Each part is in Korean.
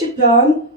시편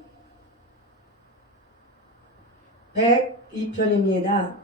102편입니다.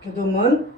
교도문.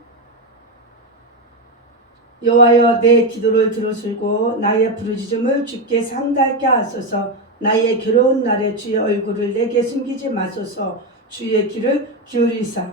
여호와여, 내 기도를 들으시고 나의 부르짖음을 주께 상달케 하소서. 나의 괴로운 날에 주의 얼굴을 내게 숨기지 마소서. 주의 귀를 기울이사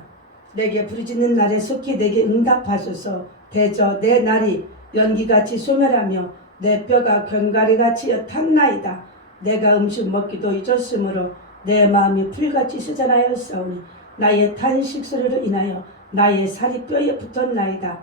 내게 부르짖는 날에 속히 내게 응답하소서. 대저 내 날이 연기같이 소멸하며 내 뼈가 견가리같이 탔나이다. 내가 음식 먹기도 잊었으므로 내 마음이 풀같이 쓰잖하였사오니 나의 탄식 소리로 인하여 나의 살이 뼈에 붙었나이다.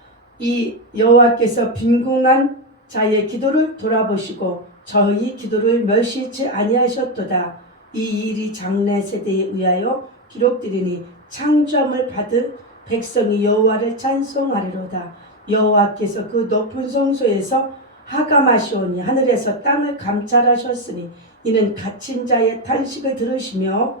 이 여호와께서 빈궁한 자의 기도를 돌아보시고 저희 기도를 멸시치 아니하셨도다. 이 일이 장래 세대에 의하여 기록되리니 창조함을 받은 백성이 여호와를 찬송하리로다. 여호와께서 그 높은 성소에서 하감하시오니 하늘에서 땅을 감찰하셨으니 이는 갇힌 자의 탄식을 들으시며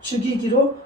죽이기로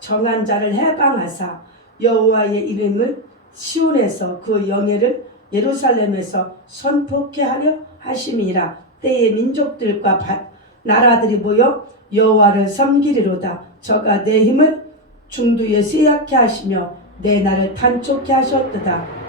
정한 자를 해방하사 여호와의 이름을 시온에서 그 영예를 예루살렘에서 선포케 하려 하심이라. 때에 민족들과 나라들이 모여 여호와를 섬기리로다. 저가 내 힘을 중두에 쇠약케 하시며 내 날을 단촉케 하셨도다.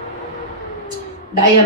나의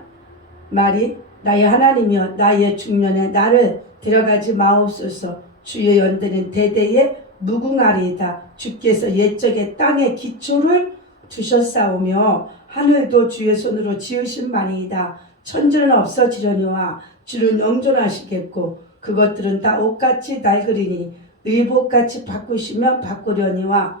말이 나의 하나님이여, 나의 중년에 나를 데려가지 마옵소서. 주의 연대는 대대에 무궁하리이다. 주께서 옛적에 땅의 기초를 두셨사오며 하늘도 주의 손으로 지으신 바니이다. 천지는 없어지려니와 주는 영존하시겠고 그것들은 다 옷같이 낡으리니 의복같이 바꾸시면 바꾸려니와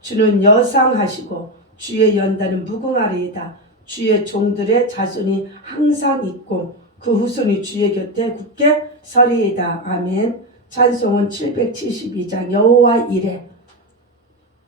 주는 여상하시고 주의 연단은 무궁하리이다. 주의 종들의 자손이 항상 있고 그 후손이 주의 곁에 굳게 서리이다. 아멘. 찬송은 772장 여호와 이레.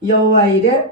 여호와 이레,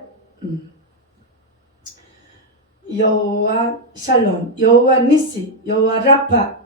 여호와 샬롬, 여호와 니시, 여호와 라파,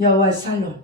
여호와 살롬.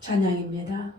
찬양입니다.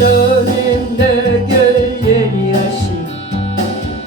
저는 내게 예비하신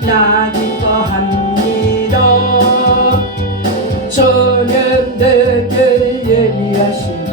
나 기뻐합니다. 저는 내게 예비하신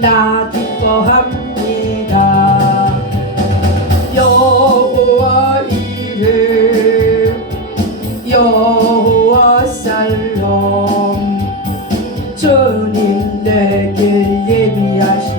나 기뻐합니다. 여호와 이레, 여호와 살롬. 주님 내게 예비하신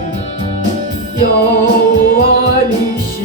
여호와 니시.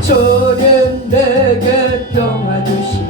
주님 내게 평화 주시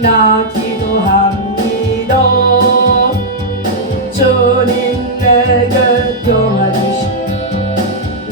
나 기도합니다. 주님 내게 평화 주시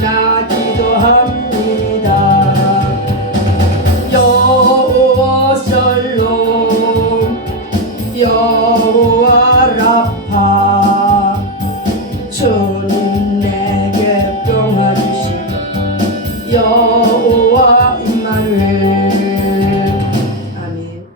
나 기도합니다. 여호와 살롬, 여호와 라파. 주님 내게 평화 주시 여호와 임마누엘. 아멘.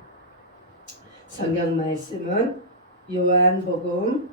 성경 말씀은 요한복음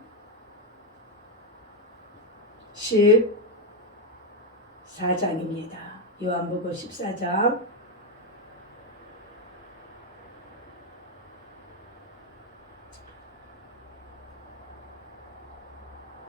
14장입니다. 요한복음 14장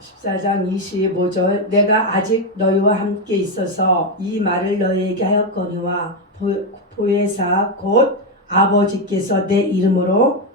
14장 25절. 내가 아직 너희와 함께 있어서 이 말을 너희에게 하였거니와 보혜사 곧 아버지께서 내 이름으로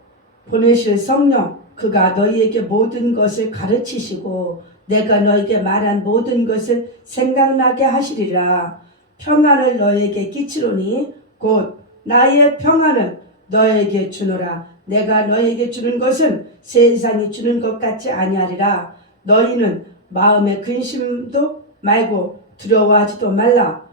보내실 성령 그가 너희에게 모든 것을 가르치시고 내가 너희에게 말한 모든 것을 생각나게 하시리라. 평안을 너희에게 끼치노니 곧 나의 평안을 너희에게 주노라. 내가 너희에게 주는 것은 세상이 주는 것 같지 아니하리라. 너희는 마음에 근심도 말고 두려워하지도 말라.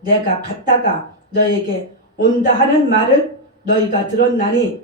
내가 갔다가 너희에게 온다 하는 말을 너희가 들었나니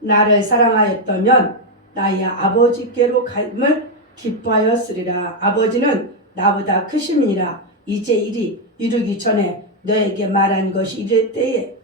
나를 사랑하였다면 나의 아버지께로 감을 기뻐하였으리라. 아버지는 나보다 크심이니라. 이제 일이 이르기 전에 너에게 말한 것이 이를 때에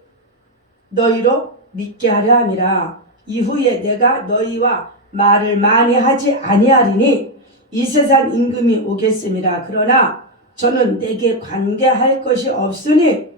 너희로 믿게 하려 함이라. 이후에 내가 너희와 말을 많이 하지 아니하리니 이 세상 임금이 오겠음이라. 그러나 저는 내게 관계할 것이 없으니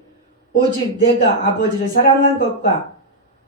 오직 내가 아버지를 사랑한 것과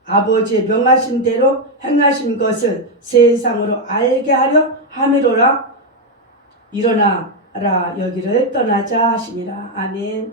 아버지의 명하신 대로 행하신 것을 세상으로 알게 하려 함이로라. 일어나라 여기를 떠나자 하시니라. 아멘.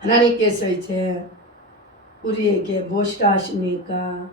하나님께서 이제 우리에게 무엇이라 하십니까?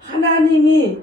하나님이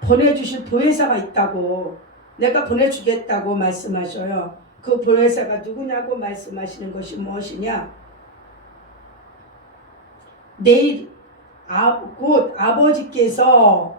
보내주실 보혜사가 있다고, 내가 보내주겠다고 말씀하셔요. 그 보혜사가 누구냐고 말씀하시는 것이 무엇이냐? 내일 곧 아버지께서,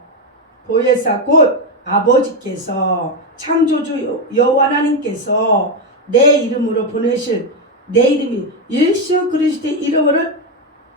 보혜사 곧 아버지께서, 창조주 여호와 하나님께서 내 이름으로 보내실, 내 이름이 예수 그리스도의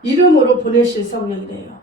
이름으로 보내실 성령이래요.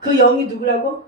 그 영이 누구라고?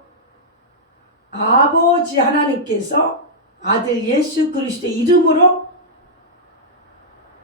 아버지 하나님께서 아들 예수 그리스도의 이름으로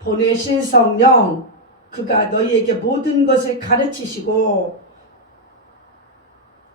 보내실 성령, 그가 너희에게 모든 것을 가르치시고,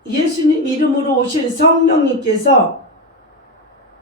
예수님 이름으로 오실 성령님께서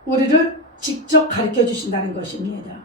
우리를 직접 가르쳐 주신다는 것입니다.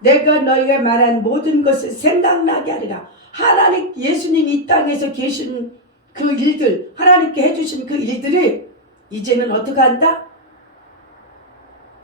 내가 너희가 말한 모든 것을 생각나게 하리라. 하나님, 예수님이 이 땅에서 계신 그 일들, 하나님께 해주신 그 일들이 이제는 어떻게 한다?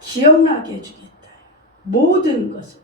기억나게 해주겠다. 모든 것을,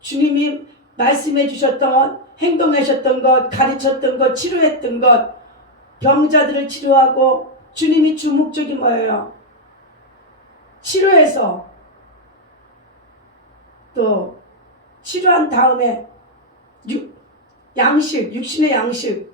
주님이 말씀해 주셨던, 행동하셨던 것, 가르쳤던 것, 치료했던 것, 병자들을 치료하고, 주님이 주 목적이 뭐예요? 치료해서 또 치료한 다음에 양식, 육신의 양식,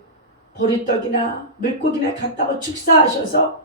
보리떡이나 물고기나 갖다가 축사하셔서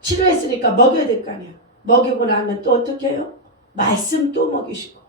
치료했으니까 먹여야 될 거 아니야. 먹이고 나면 또 어떻게 해요? 말씀 또 먹이시고,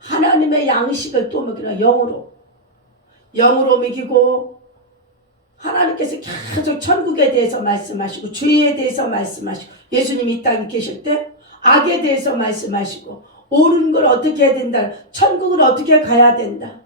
하나님의 양식을 또 먹이나 영으로 먹이고, 하나님께서 계속 천국에 대해서 말씀하시고, 죄에 대해서 말씀하시고, 예수님이 이 땅에 계실 때 악에 대해서 말씀하시고, 옳은 걸 어떻게 해야 된다, 천국을 어떻게 가야 된다,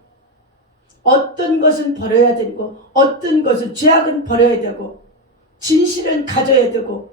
어떤 것은 버려야 되고, 어떤 것은 죄악은 버려야 되고, 진실은 가져야 되고,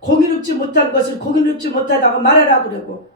공의롭지 못한 것을 공의롭지 못하다고 말하라고 그러고,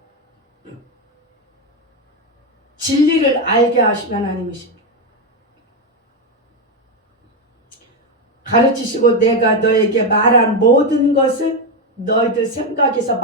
진리를 알게 하시는 하나님이십니다. 가르치시고 내가 너에게 말한 모든 것을 너희들 생각에서,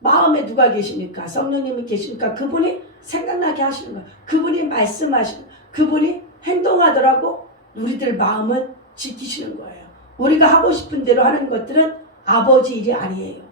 마음에 누가 계십니까? 성령님이 계십니까? 그분이 생각나게 하시는 거예요. 그분이 말씀하시는 거예요. 그분이 행동하더라고 우리들 마음을 지키시는 거예요. 우리가 하고 싶은 대로 하는 것들은 아버지 일이 아니에요.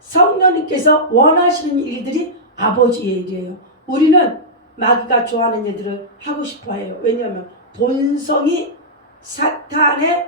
성령님께서 원하시는 일들이 아버지의 일이에요. 우리는 마귀가 좋아하는 일들을 하고 싶어 해요. 왜냐하면 본성이 사탄의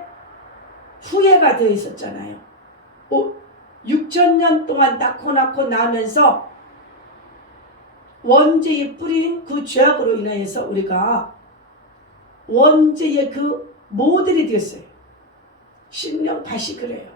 후예가 되어 있었잖아요. 6,000년 동안 낳고 나면서 원죄의 뿌린 그 죄악으로 인하여서 우리가 원죄의 그 모델이 되었어요. 신령 다시 그래요.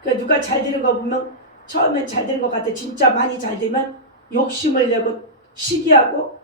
그러니까 누가 잘 되는 거 보면 처음엔 잘 되는 것 같아. 진짜 많이 잘 되면 욕심을 내고 시기하고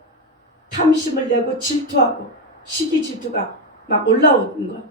탐심을 내고 질투하고, 시기 질투가 막 올라오는 거야.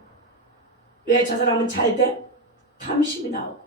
왜 저 사람은 잘 돼? 탐심이 나오고.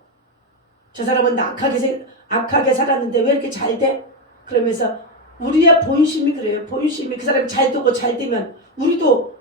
저 사람은 악하게 살았는데 왜 이렇게 잘 돼? 그러면서 우리의 본심이 그래요. 본심이 그 사람이 잘 되고 잘 되면 우리도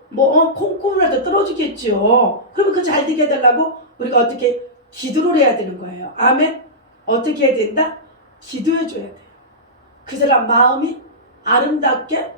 콩고물라도 떨어지겠죠. 그러면 그 잘 되게 해달라고 우리가 어떻게 기도를 해야 되는 거예요. 아멘. 어떻게 해야 된다? 기도해 줘야 돼요. 그 사람 마음이 아름답게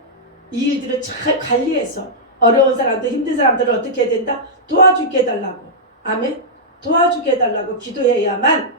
이 일들을 잘 관리해서 어려운 사람들, 힘든 사람들을 어떻게 해야 된다? 도와주게 해달라고. 아멘. 도와주게 해달라고 기도해야만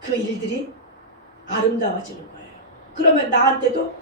그 일들이 아름다워지는 거예요. 그러면 나한테도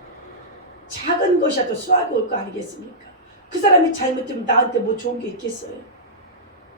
작은 것이라도 수확이 올 거 아니겠습니까? 그 사람이 잘못되면 나한테 뭐 좋은 게 있겠어요?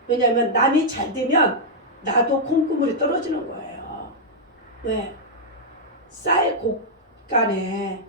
왜냐하면 남이 잘 되면 나도 콩고물이 떨어지는 거예요. 왜? 쌀 곡간에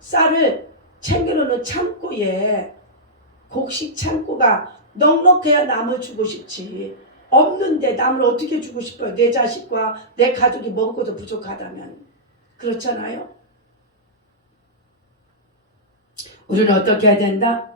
쌀을 챙겨놓는 창고에, 곡식 창고가 넉넉해야 남을 주고 싶지, 없는데 남을 어떻게 주고 싶어요? 내 자식과 내 가족이 먹을 것도 부족하다면. 그렇잖아요. 우리는 어떻게 해야 된다?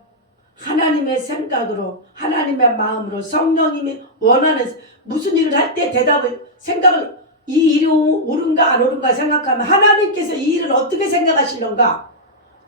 하나님의 생각으로, 하나님의 마음으로, 성령님이 원하는 무슨 일을 할 때 생각을, 이 일이 옳은가 안 옳은가 생각하면 하나님께서 이 일을 어떻게 생각하시는가,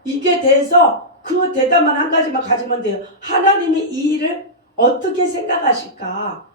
이게 대해서 그 대답만 한 가지만 가지면 돼요. 하나님이 이 일을 어떻게 생각하실까?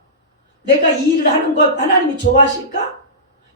내가 이 일을 하는 것 하나님이 좋아하실까?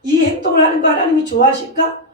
이 행동을 하는 거 하나님이 좋아하실까?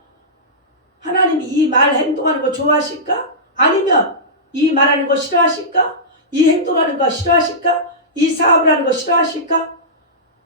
하나님이 이 말 행동하는 거 좋아하실까? 아니면 이 말하는 거 싫어하실까? 이 행동하는 거 싫어하실까? 이 사업을 하는 거 싫어하실까?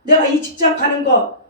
내가 이 직장 가는 거,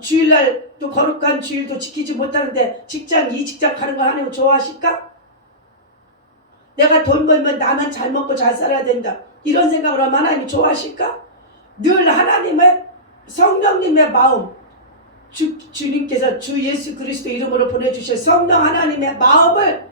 주일날 또 거룩한 주일도 지키지 못하는데 이 직장 가는 거 하나님 좋아하실까? 내가 돈 벌면 나만 잘 먹고 잘 살아야 된다, 이런 생각으로 하면 하나님이 좋아하실까? 늘 하나님의 성령님의 마음, 주님께서 주 예수 그리스도 이름으로 보내주실 성령 하나님의 마음을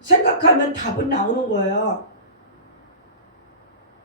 생각하면 답은 나오는 거예요.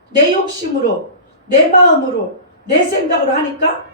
내 욕심으로, 내 마음으로, 내 생각으로 하니까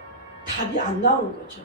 답이 안 나오는 거죠.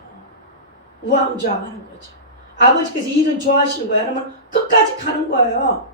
우왕좌왕하는 거죠. 아버지께서 일은 좋아하시는 거예요. 그러면 끝까지 가는 거예요.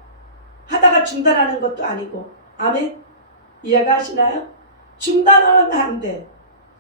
하다가 중단하는 것도 아니고. 아멘? 이해가 하시나요? 중단하면 안 돼.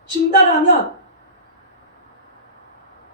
중단하면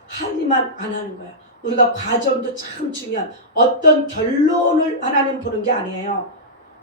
할 일만 안 하는 거야. 우리가 과정도 참 중요한, 어떤 결론을 하나님 보는 게 아니에요.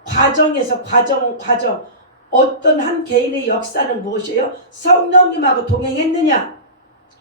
과정에서 과정 어떤 한 개인의 역사는 무엇이에요? 성령님하고 동행했느냐,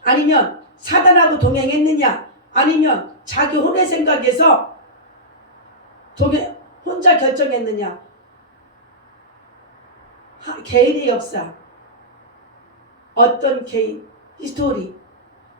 아니면 사단하고 동행했느냐, 아니면 자기 혼의 생각에서 혼자 결정했느냐. 개인의 역사, 어떤 개인 히스토리,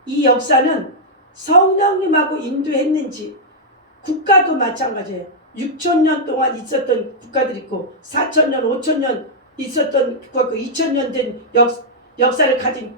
이 역사는 성령님하고 인도했는지. 국가도 마찬가지예요. 6,000년 동안 있었던 국가들이 있고 4,000년, 5,000년 있었던 국가고 2,000년 된 역사를 가진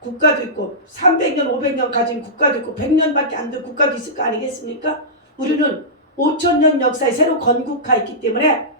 국가도 있고 300년, 500년 가진 국가도 있고 100년밖에 안 된 국가도 있을 거 아니겠습니까? 우리는 5,000년 역사에 새로 건국하였기 때문에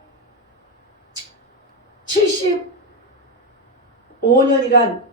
75년이란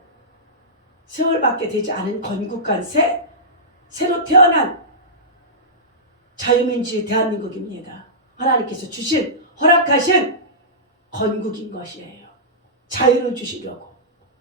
세월밖에 되지 않은 건국한 새로 태어난 자유민주주의 대한민국입니다. 하나님께서 주신, 허락하신 건국인 것이에요. 자유를 주시려고.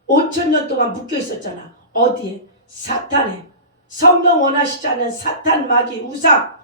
5,000년 동안 묶여 있었잖아. 어디에? 사탄에. 성령 원하시지 않는 사탄, 마귀, 우상.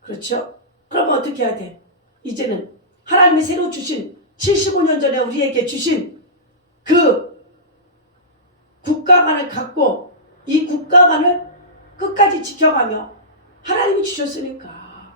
그렇죠? 그러면 어떻게 해야 돼? 이제는 하나님이 새로 주신, 75년 전에 우리에게 주신 그 국가관을 갖고 이 국가관을 끝까지 지켜가며, 하나님이 주셨으니까.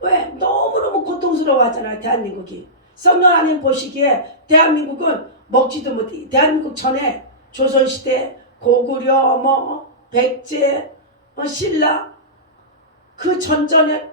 왜? 너무너무 고통스러워 하잖아요, 대한민국이. 성령 하나님 보시기에 대한민국은 먹지도 못해. 대한민국 전에 조선시대, 고구려, 백제, 신라, 그 전전에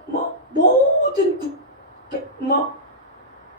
모든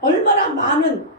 얼마나 많은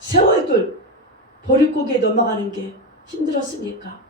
세월들 보릿고개에 넘어가는 게 힘들었습니까?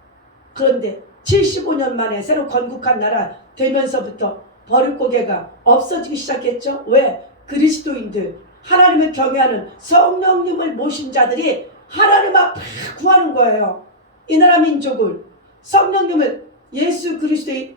그런데 75년 만에 새로 건국한 나라 되면서부터 보릿고개가 없어지기 시작했죠. 왜? 그리스도인들, 하나님을 경외하는 성령님을 모신 자들이 하나님 앞에 구하는 거예요. 이 나라 민족을, 성령님을, 예수 그리스도의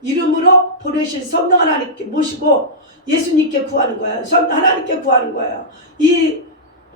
이름으로 보내신 성령 하나님께 모시고 예수님께 구하는 거예요. 하나님께 구하는 거예요. 이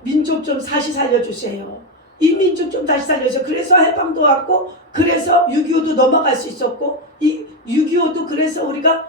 민족 좀 다시 살려주세요. 이 민족 좀 다시 살려주세요. 그래서 해방도 왔고, 그래서 6.25도 넘어갈 수 있었고, 이 6.25도 그래서 우리가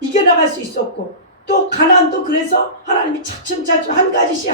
이겨나갈 수 있었고, 또 가나안도 그래서 하나님이 차츰차츰 한 가지씩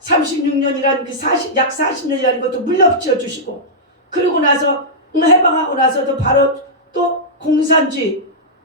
36년이라는 약 40년이라는 것도 물려붙여 주시고, 그러고 나서 해방하고 나서도 바로 또 공산주의,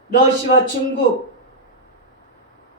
러시아와 중국,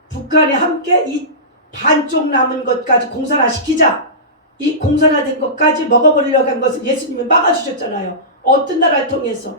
북한이 함께 이 반쪽 남은 것까지 공산화시키자, 이 공산화된 것까지 먹어버리려고 한 것을 예수님이 막아주셨잖아요. 어떤 나라를 통해서?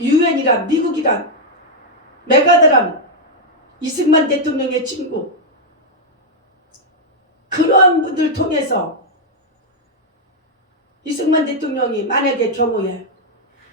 유엔이란, 미국이란, 메가드란, 이승만 대통령의 친구, 그러한 분들 통해서 이승만 대통령이 만약에 경우에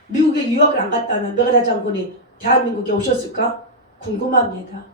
미국에 유학을 안 갔다면 메가다 장군이 대한민국에 오셨을까? 궁금합니다.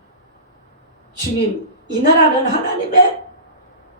주님, 이 나라는 하나님의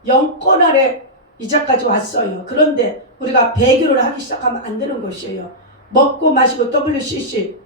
영권 아래 이제까지 왔어요. 그런데 우리가 배교를 하기 시작하면 안 되는 것이에요. 먹고 마시고 WCC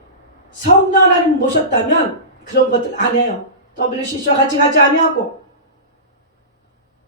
성령 하나님 모셨다면 그런 것들 안 해요. WCC와 같이 가지 아니하고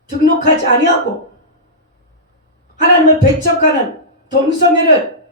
등록하지 아니하고 하나님을 배척하는 동성애를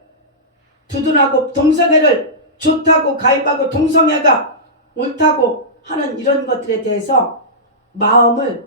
두둔하고 동성애를 좋다고 가입하고 동성애가 옳다고 하는 이런 것들에 대해서 마음을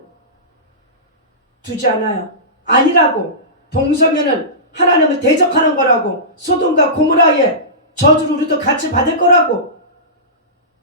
두지 않아요. 아니라고. 동성애는 하나님을 대적하는 거라고. 소돔과 고모라의 저주를 우리도 같이 받을 거라고.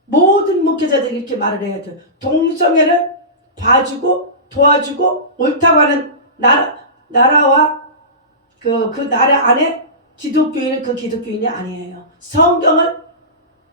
모든 목회자들이 이렇게 말을 해야 돼요. 동성애를 봐주고 도와주고 옳다고 하는 나라와 그 나라 안에 기독교인은 그 기독교인이 아니에요. 성경을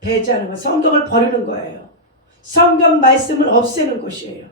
배제하는 거예요. 성경을 버리는 거예요. 성경 말씀을 없애는 것이에요.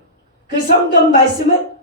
그 성경 말씀을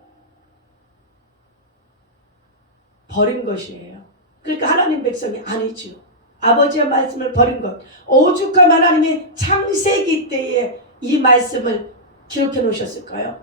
버린 것이에요. 그러니까 하나님 백성이 아니죠. 아버지의 말씀을 버린 것. 오죽하면 하나님이 창세기 때에 이 말씀을 기록해 놓으셨을까요?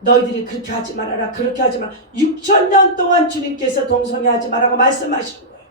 너희들이 그렇게 하지 말아라, 그렇게 하지 마라. 6,000년 동안 주님께서 동성애 하지 말라고 말씀하시는 거예요.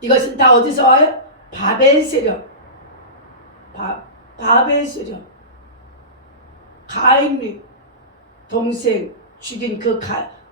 이것은 다 어디서 와요? 바벨 세력. 바벨 세력. 가인이 동생 죽인 그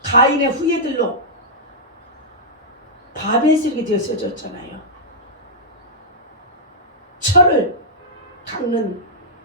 가인의 후예들로 바벨 세력이 되어졌잖아요. 철을 깎는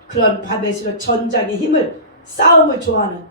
그런 바벨 세력, 전장의 힘을, 싸움을 좋아하는.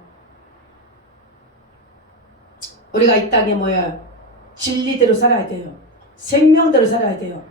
우리가 이 땅에 뭐야? 진리대로 살아야 돼요. 생명대로 살아야 돼요.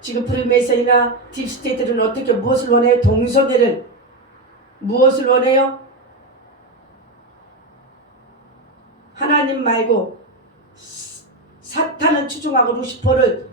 지금 프리메이슨이나 딥스테이트는 어떻게 무엇을 원해요? 동성애를. 무엇을 원해요? 하나님 말고 사탄을 추종하고 루시퍼를,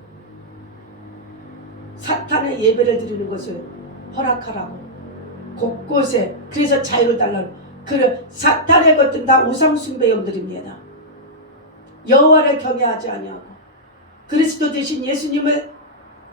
사탄의 예배를 드리는 것을 허락하라고. 곳곳에. 그래서 자유를 달라고. 그 사탄의 것들은 다 우상숭배용들입니다. 여호와를 경외하지 아니하고 그리스도 대신 예수님을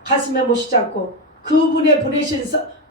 가슴에 모시지 않고 그분의 보내신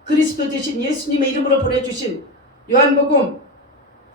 그리스도 대신 예수님의 이름으로 보내주신 요한복음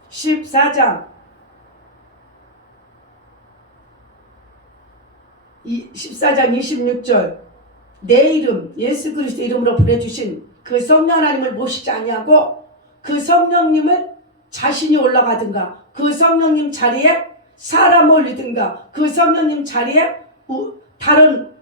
14장 26절 내 이름 예수 그리스도 이름으로 보내주신 그 성령 하나님을 모시지 아니하고 그 성령님을 자신이 올라가든가 그 성령님 자리에 사람을 올리든가 그 성령님 자리에 다른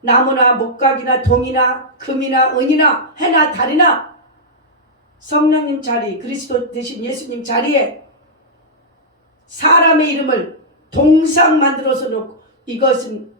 나무나 목각이나 동이나 금이나 은이나 해나 달이나 성령님 자리, 그리스도 대신 예수님 자리에 사람의 이름을 동상 만들어서 놓고, 이것은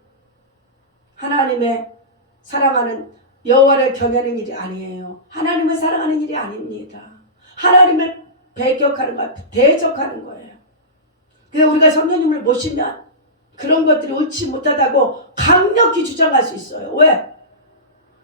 하나님의 사랑하는 여호와를 경외하는 일이 아니에요. 하나님을 사랑하는 일이 아닙니다. 하나님을 배격하는 거예요. 대적하는 거예요. 그래서 우리가 성령님을 모시면 그런 것들이 옳지 못하다고 강력히 주장할 수 있어요. 왜?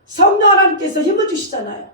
성령 하나님께서 힘을 주시잖아요.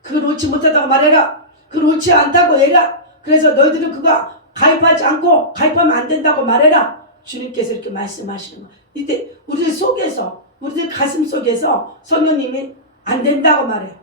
그걸 옳지 못하다고 말해라. 그걸 옳지 않다고 해라. 그래서 너희들은 그거 가입하지 않고 가입하면 안 된다고 말해라. 주님께서 이렇게 말씀하시는 거예요. 이때 우리들 속에서, 우리들 가슴 속에서 성령님이 안 된다고 말해.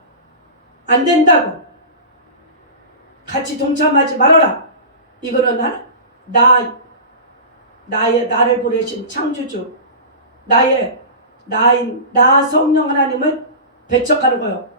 안 된다고. 같이 동참하지 말아라. 이거는 나를 보내신 창조주, 나 성령 하나님을 배척하는 거요.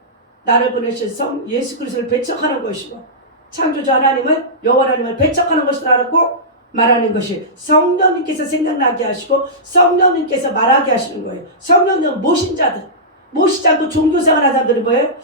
나를 보내신 예수 그리스도를 배척하는 것이고, 창조주 하나님을, 여호와 하나님을 배척하는 것이라고 말하는 것이 성령님께서 생각나게 하시고 성령님께서 말하게 하시는 거예요. 성령님은 모신 자들, 모시지 않고 종교생활하는 사람들은 뭐예요?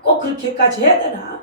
꼭 그렇게까지 해야 되나?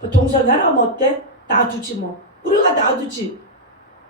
뭐 동성애 하나면 어때? 놔두지 뭐. 우리가 놔두지.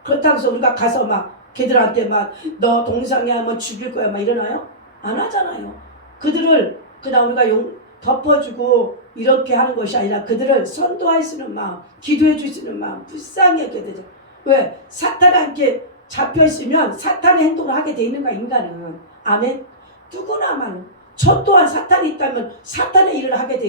그렇다고 해서 우리가 가서 막 걔들한테 막 너 동성애 하면 죽일 거야 막 이러나요? 안 하잖아요. 그들을 그냥 우리가 덮어주고 이렇게 하는 것이 아니라 그들을 선도할 수 있는 마음, 기도해 줄 수 있는 마음, 불쌍히 하게 되죠. 왜? 사탄한테 잡혀있으면 사탄의 행동을 하게 돼 있는 거야, 인간은. 아멘? 누구나만. 저 또한 사탄이 있다면 사탄의 일을 하게 돼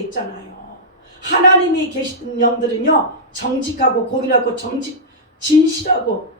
있잖아요. 하나님이 계시는 영들은요, 정직하고 공의하고 진실하고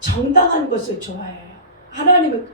정당한 것을 좋아해요. 하나님은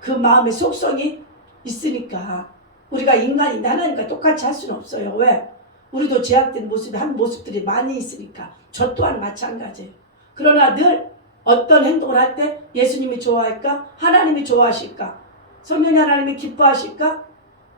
그 마음의 속성이 있으니까 우리가 인간인데 하나님과 똑같이 할 수는 없어요. 왜? 우리도 제약된 모습이 한 모습들이 많이 있으니까. 저 또한 마찬가지예요. 그러나 늘 어떤 행동을 할 때 예수님이 좋아할까? 하나님이 좋아하실까? 성령이 하나님이 기뻐하실까?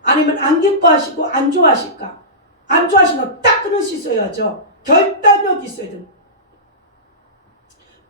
아니면 안 기뻐하시고 안 좋아하실까? 안 좋아하시면 딱 끊을 수 있어야죠. 결단력이 있어야 됩니다.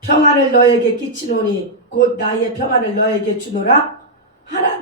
평안을 너에게 끼치노니 곧 나의 평안을 너에게 주노라.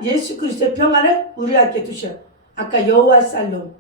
예수 그리스도의 평안을 우리에게 두셔. 아까 여호와 살롬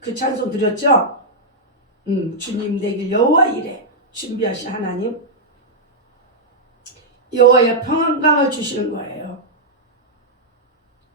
그 찬송 드렸죠? 주님 되길 여호와 이래 준비하신 하나님, 여호와의 평안감을 주시는 거예요.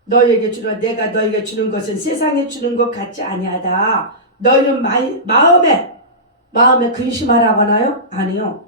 너에게 주라. 내가 너에게 주는 것은 세상에 주는 것 같지 아니하다. 너희는 마음에 근심하라고 하나요? 아니요.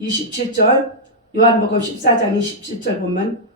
27절 요한복음 14장 27절 보면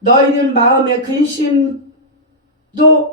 너희는 마음에 근심도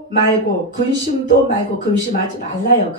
말고 근심하지 말라요.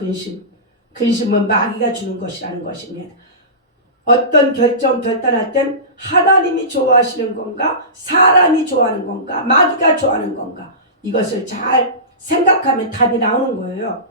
근심은 마귀가 주는 것이라는 것입니다. 어떤 결단할 땐 하나님이 좋아하시는 건가, 사람이 좋아하는 건가, 마귀가 좋아하는 건가, 이것을 잘 생각하면 답이 나오는 거예요.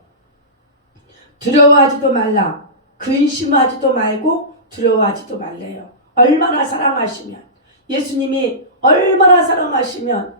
두려워하지도 말라. 근심하지도 말고 두려워하지도 말래요. 얼마나 사랑하시면, 예수님이 얼마나 사랑하시면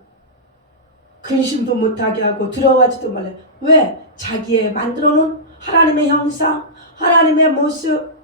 근심도 못하게 하고 두려워하지도 말래요. 왜? 자기의 만들어놓은 하나님의 형상, 하나님의 모습,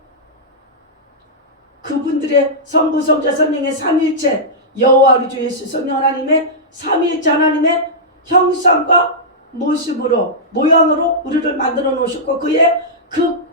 그분들의 성부, 성자, 성령의 삼일체, 여호와 우리 주 예수 성령 하나님의 삼일체 하나님의 형상과 모습으로, 모양으로 우리를 만들어 놓으셨고, 그의 그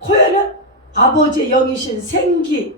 코에는 아버지의 영이신 생기,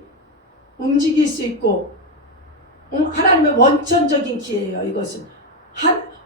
움직일 수 있고, 하나님의 원천적인 기예요. 이것은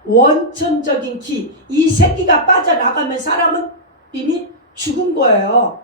원천적인 기. 이 생기가 빠져나가면 사람은 이미 죽은 거예요.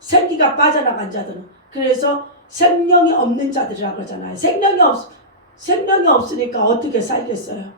생기가 빠져나간 자들은. 그래서 생명이 없는 자들이라고 그러잖아요. 생명이 없으니까 어떻게 살겠어요?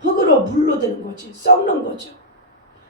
흙으로 물로 되는 거지. 썩는 거죠.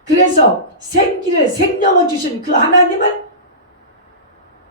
그래서 생명을 주신 그 하나님을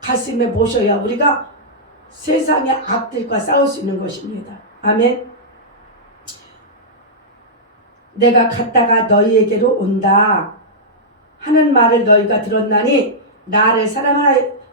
가슴에 모셔야 우리가 세상의 악들과 싸울 수 있는 것입니다. 아멘. 내가 갔다가 너희에게로 온다 하는 말을 너희가 들었나니 나를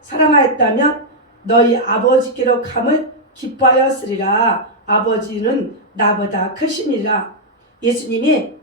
사랑하였다면 너희 아버지께로 감을 기뻐하였으리라. 아버지는 나보다 크심이라. 예수님이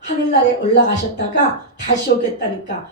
하늘나라에 올라가셨다가 다시 오겠다니까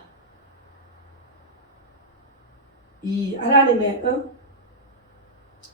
이 하나님의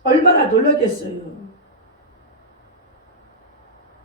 얼마나 놀라겠어요.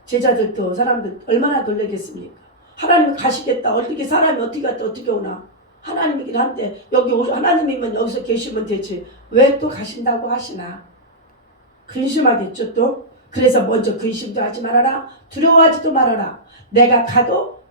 제자들도 사람들 얼마나 놀라겠습니까? 하나님 가시겠다. 어떻게 사람이 어떻게 갔다 어떻게 오나. 하나님이긴 한데 여기 하나님이면 여기서 계시면 되지. 왜 또 가신다고 하시나. 근심하겠죠 또. 그래서 먼저 근심도 하지 말아라. 두려워하지도 말아라. 내가 가도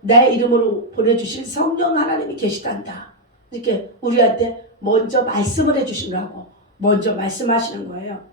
내 이름으로 보내주실 성령 하나님이 계시단다. 이렇게 우리한테 먼저 말씀을 해주시라고 먼저 말씀하시는 거예요.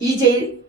이제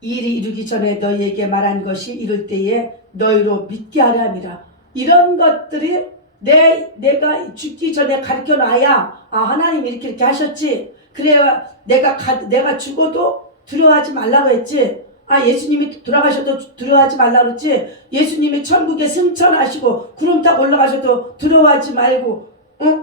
일이 이루기 전에 너희에게 말한 것이 이룰 때에 너희로 믿게 하려 함이라. 이런 것들이 내가 죽기 전에 가르쳐 놔야 하나님이 이렇게 하셨지. 그래야 내가 죽어도 두려워하지 말라고 했지. 예수님이 돌아가셔도 두려워하지 말라고 했지. 예수님이 천국에 승천하시고 구름 타고 올라가셔도 두려워하지 말고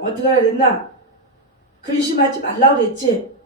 어떻게 해야 됐나? 근심하지 말라고 그랬지.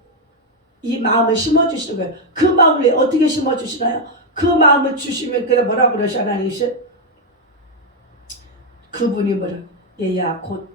이 마음을 심어주시는 거예요. 그 마음을 어떻게 심어주시나요? 그 마음을 주시면 그게 뭐라고 그러시 하나님이시? 그분이 얘야 곧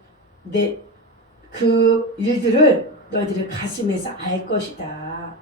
그 일들을 너희들의 가슴에서 알 것이다.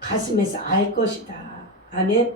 가슴에서 알 것이다. 아멘.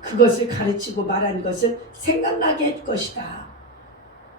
그것을 가르치고 말한 것을 생각나게 할 것이다.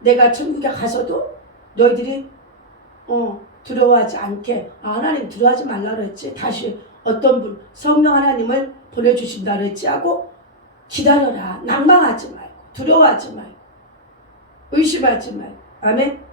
내가 천국에 가서도 너희들이 두려워하지 않게 하나님 두려워하지 말라 그랬지. 다시 어떤 분 성령 하나님을 보내주신다 그랬지 하고 기다려라. 낭망하지 말고 두려워하지 말고 의심하지 말고. 아멘.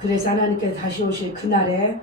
그래서 하나님께서 다시 오실 그날에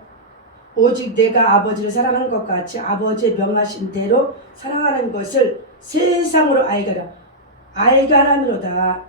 오직 내가 아버지를 사랑하는 것 같이 아버지의 명하신 대로 사랑하는 것을 세상으로 알게 하라미로다.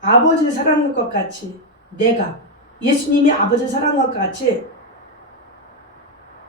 아버지를 사랑하는 것 같이 내가 예수님이 아버지를 사랑하는 것 같이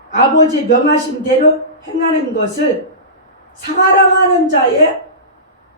아버지의 명하신 대로 행하는 것을 사랑하는 자의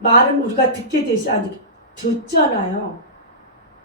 말은 우리가 듣게 돼 있어. 아니, 듣잖아요.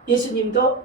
예수님도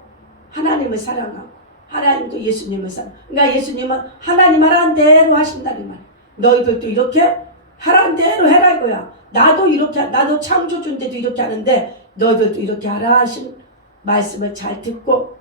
하나님을 사랑하고 하나님도 예수님을 사랑. 그러니까 예수님은 하나님 하라는 대로 하신다는 말. 너희들도 이렇게 하라는 대로 해라 이거야. 나도 이렇게, 나도 창조주인데도 이렇게 하는데 너희들도 이렇게 하라 하신 말씀을 잘 듣고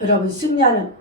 여러분 승리하는,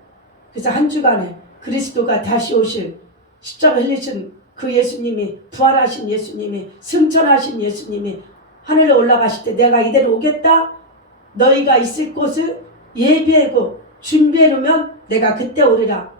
그래서 한 주간에 그리스도가 다시 오실 십자가 흘리신 그 예수님이, 부활하신 예수님이, 승천하신 예수님이 하늘에 올라가실 때 내가 이대로 오겠다, 너희가 있을 곳을 예비하고 준비해 놓으면 내가 그때 오리라.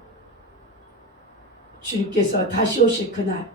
주님께서 다시 오실 그날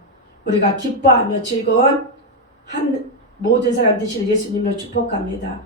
우리가 기뻐하며 즐거운 한 모든 사람 되시는 예수님으로 축복합니다.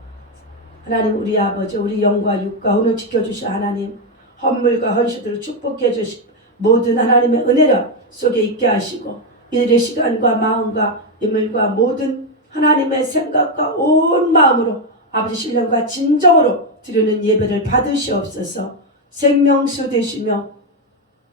하나님, 우리 아버지, 우리 영과 육과 혼을 지켜주신 하나님, 헌물과 헌시들을 축복해 주신 모든 하나님의 은혜를 속에 있게 하시고 이들의 시간과 마음과 인물과 모든 하나님의 생각과 온 마음으로 아버지 신령과 진정으로 드리는 예배를 받으시옵소서. 생명수 되시며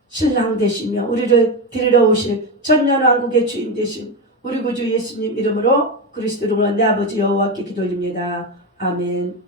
신랑 되시며 우리를 데리러 오실 천년왕국의 주인 되신 우리 구주 예수님 이름으로, 그리스도 이름으로 내 아버지 여호와께 기도드립니다. 아멘.